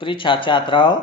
प्रिय छात्र छात्राओं,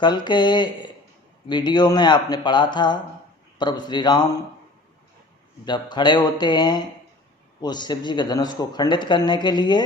कल के वीडियो में आपने पढ़ा था प्रभु श्री राम जब खड़े होते हैं उस शिव जी के धनुष को खंडित करने के लिए,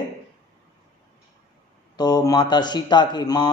तो माता सीता की माँ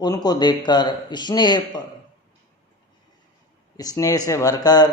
उनको देखकर स्नेह से भरकर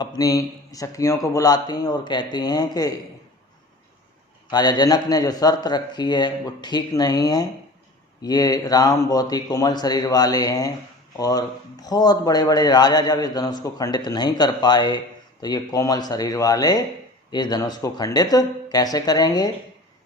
अपनी सखियों को बुलाती हैं और कहती हैं कि राजा जनक ने जो शर्त रखी है वो ठीक नहीं है। ये राम बहुत ही कोमल शरीर वाले हैं और बहुत बड़े बड़े राजा जब इस धनुष को खंडित नहीं कर पाए तो ये कोमल शरीर वाले इस धनुष को खंडित कैसे करेंगे।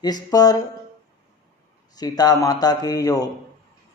इस पर सीता माता की जो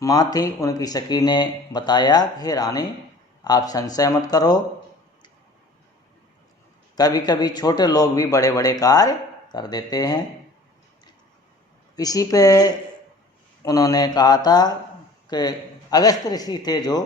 माँ थी उनकी सखी ने बताया कि हे रानी, आप संशय मत करो, कभी कभी छोटे लोग भी बड़े बड़े कार्य कर देते हैं। इसी पे उन्होंने कहा था कि अगस्त ऋषि थे जो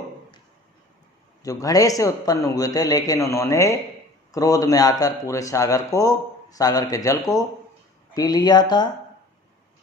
घड़े से उत्पन्न हुए थे, लेकिन उन्होंने क्रोध में आकर पूरे सागर के जल को पी लिया था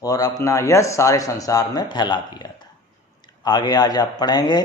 और अपना यश सारे संसार में फैला दिया था। आगे आज आप पढ़ेंगे,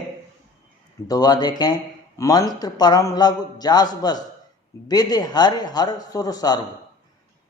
दोहा देखें। मंत्र परम लघु जास बस विद हरि हर सुर सर्व,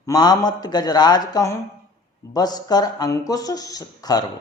महामत गजराज कहूँ बस कर अंकुश खर्व।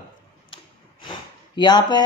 यहाँ पे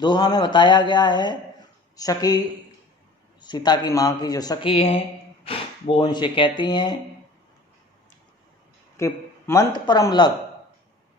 दोहा में बताया गया है, सखी सीता की माँ की जो सखी हैं वो उनसे कहती हैं कि मंत्र परम लघु,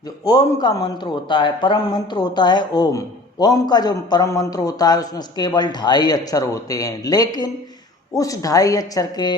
जो ओम का मंत्र होता है, परम मंत्र होता है ओम का जो परम मंत्र होता है उसमें केवल 2.5 अक्षर होते हैं, लेकिन उस 2.5 अक्षर के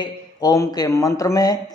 ओम के मंत्र में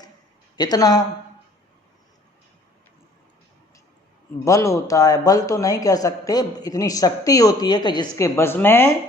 इतना बल होता है, बल तो नहीं कह सकते, इतनी शक्ति होती है कि जिसके बस में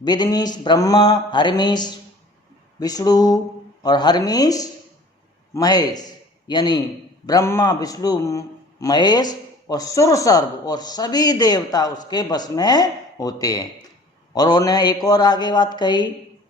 विदमीश ब्रह्मा, हरमीश विष्णु और हरमीश महेश, यानी ब्रह्मा विष्णु महेश और सुर सर्व और सभी देवता उसके बस में होते हैं। और उन्होंने एक और आगे बात कही,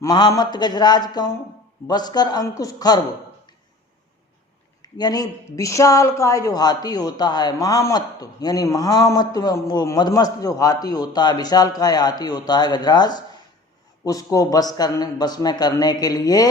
महामत गजराज कहूँ बसकर अंकुश खर्व, यानी विशाल काय जो हाथी होता है, महामत यानी महामत वो मदमस्त जो हाथी होता है, विशाल काय हाथी होता है गजराज, उसको बस में करने के लिए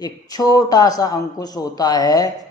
एक छोटा सा अंकुश होता है,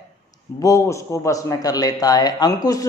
वो उसको बस में कर लेता है। अंकुश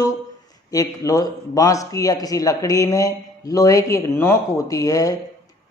एक बांस की या किसी लकड़ी में लोहे की एक नोक होती है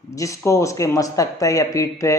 जिसको उसके मस्तक पे या पीठ पे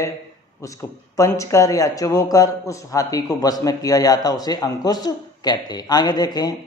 उसको पंच कर या चुबोकर उस हाथी को बस में किया जाता, उसे अंकुश कहते हैं। आगे देखें,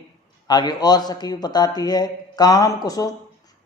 आगे और सखी बताती है, काम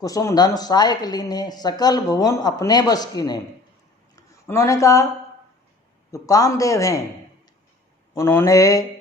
कुसुम धन सायक लीने सकल भुवन अपने बस की ने। उन्होंने कहा जो कामदेव हैं उन्होंने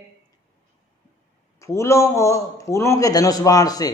फूलों के धनुष बाण से,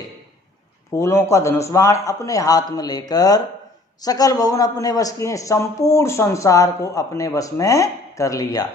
फूलों का धनुष बाण अपने हाथ में लेकर सकल भवन अपने बस की, संपूर्ण संसार को अपने बस में कर लिया।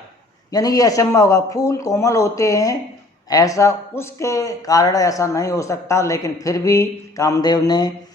यानी ये असंभव होगा, फूल कोमल होते हैं, ऐसा उसके कारण ऐसा नहीं हो सकता, लेकिन फिर भी कामदेव ने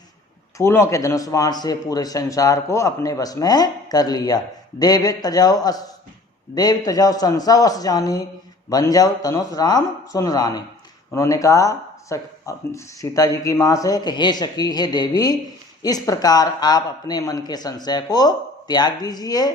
फूलों के धनुष बाण से पूरे संसार को अपने बस में कर लिया। देव तजाओ संसव अस जानी, बन जाओ धनुष राम सुन रानी। उन्होंने कहा सीता जी की माँ से कि हे सखी, हे देवी, इस प्रकार आप अपने मन के संशय को त्याग दीजिए,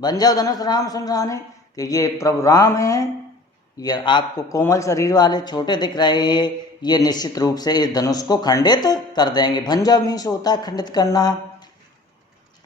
बन जाओ धनुष राम सुन रानी, कि ये प्रभु राम हैं, ये आपको कोमल शरीर वाले छोटे दिख रहे हैं, ये निश्चित रूप से इस धनुष को खंडित कर देंगे। भंजा मीन्स होता है खंडित करना।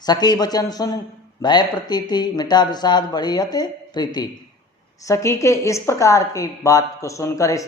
सखी वचन सुन भय प्रतीति, मिटा विषाद बढ़ी अति प्रीति। सखी के इस प्रकार की बात को सुनकर, इस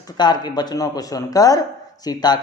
प्रकार के वचनों को सुनकर सीता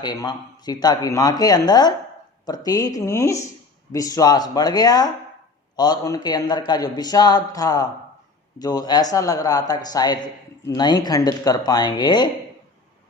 की माँ के अंदर प्रतीत मीन्स विश्वास बढ़ गया और उनके अंदर का जो विषाद था, जो ऐसा लग रहा था कि शायद नहीं खंडित कर पाएंगे,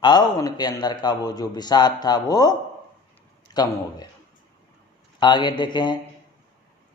अब उनके अंदर का वो जो विषाद था वो कम हो गया। आगे देखें,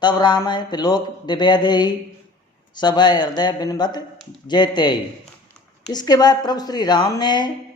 तब रामाय त्रिलोक दिव्यादेही सभय हृदय बिनबत जेते। इसके बाद प्रभु श्री राम ने,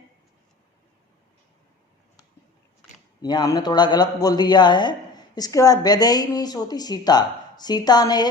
यहाँ हमने थोड़ा गलत बोल दिया है, इसके बाद वैदेही मीन्स होती सीता ने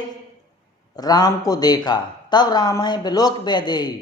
राम को देखा, तब रामाय बिलोक वैदेही,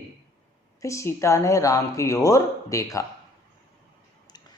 फिर सीता ने राम की ओर देखा।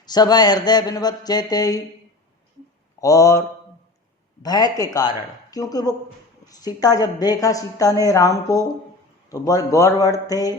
सभय हृदय विनवत चेतेई, और भय के कारण, क्योंकि वो सीता जब देखा सीता ने राम को तो गौरवर्ण थे,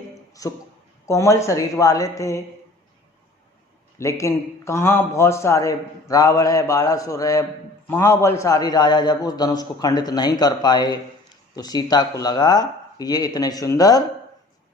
कोमल शरीर वाले थे, लेकिन कहाँ बहुत सारे रावण है, बाणासुर है, महाबलशाली राजा जब उस धनुष को खंडित नहीं कर पाए तो सीता को लगा कि ये इतने सुंदर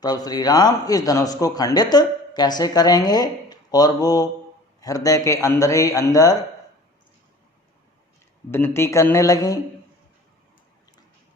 प्रभु श्री राम इस धनुष को खंडित कैसे करेंगे, और वो हृदय के अंदर ही अंदर विनती करने लगी।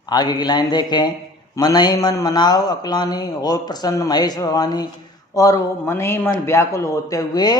आगे की लाइन देखें, मन ही मन मनाओ अकुलानी, हो प्रसन्न महेश भवानी। और वो मन ही मन व्याकुल होते हुए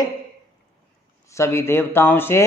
सभी देवताओं से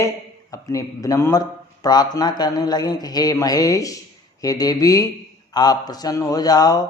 अपनी विनम्र प्रार्थना करने लगे कि हे महेश, हे देवी, आप प्रसन्न हो जाओ,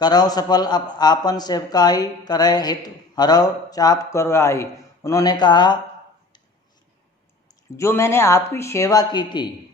करो सफल आपन सेवकाई, करे हित हरो चाप करवाई। उन्होंने कहा जो मैंने आपकी सेवा की थी,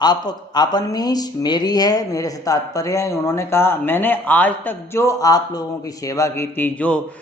आपन मीन्स मेरी है, मेरे से तात्पर्य है। उन्होंने कहा मैंने आज तक जो आप लोगों की सेवा की थी, जो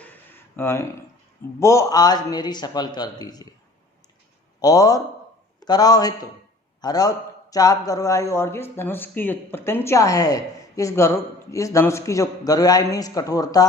वो आज मेरी सफल कर दीजिए, और कराओ हित हराओ चाप गरुआई। और जिस धनुष की जो प्रत्यंचा है, इस धनुष की जो गरुआई मीन्स कठोरता,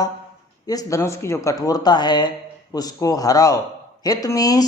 इस धनुष की जो कठोरता है उसको हराओ। हित मीन्स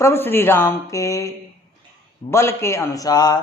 प्रभु श्री राम के बल के अनुसार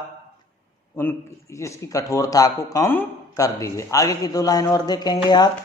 इसकी कठोरता को कम कर दीजिए। आगे की 2 लाइन और देखेंगे आप।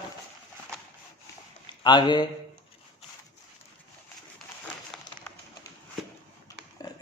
आगे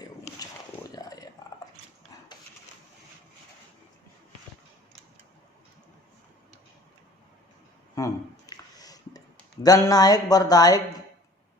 ऊंचा हो जाए यार। गणनायक वरदायक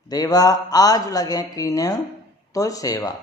देवा, आज लगे कीने तो सेवा।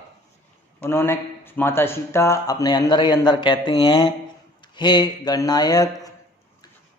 उन्होंने माता सीता अपने अंदर ही अंदर कहती हैं, हे गणनायक,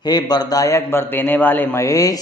हे वरदायक, वर देने वाले महेश,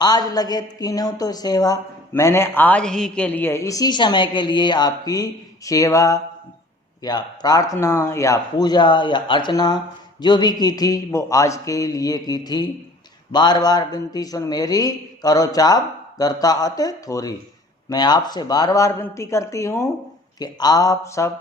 आज लगे कीने तो सेवा। मैंने आज ही के लिए, इसी समय के लिए आपकी सेवा या प्रार्थना या पूजा या अर्चना जो भी की थी वो आज के लिए की थी। बार बार विनती सुन मेरी, करो चाप करता आते थोरी। मैं आपसे बार बार विनती करती हूँ कि आप सब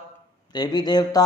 देवी देवता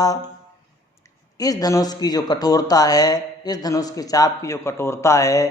इस धनुष की जो कठोरता है, इस धनुष के चाप की जो कठोरता है,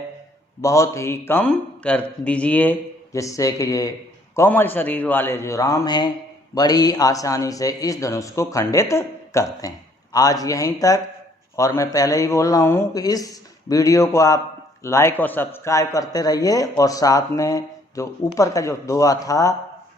बहुत ही कम कर दीजिए, जिससे कि ये कोमल शरीर वाले जो राम हैं बड़ी आसानी से इस धनुष को खंडित करते हैं। आज यहीं तक, और मैं पहले ही बोल रहा हूँ कि इस वीडियो को आप लाइक और सब्सक्राइब करते रहिए, और साथ में जो ऊपर का जो दोहा था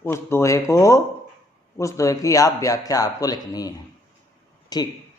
उस दोहे की आप व्याख्या आपको लिखनी है। ठीक।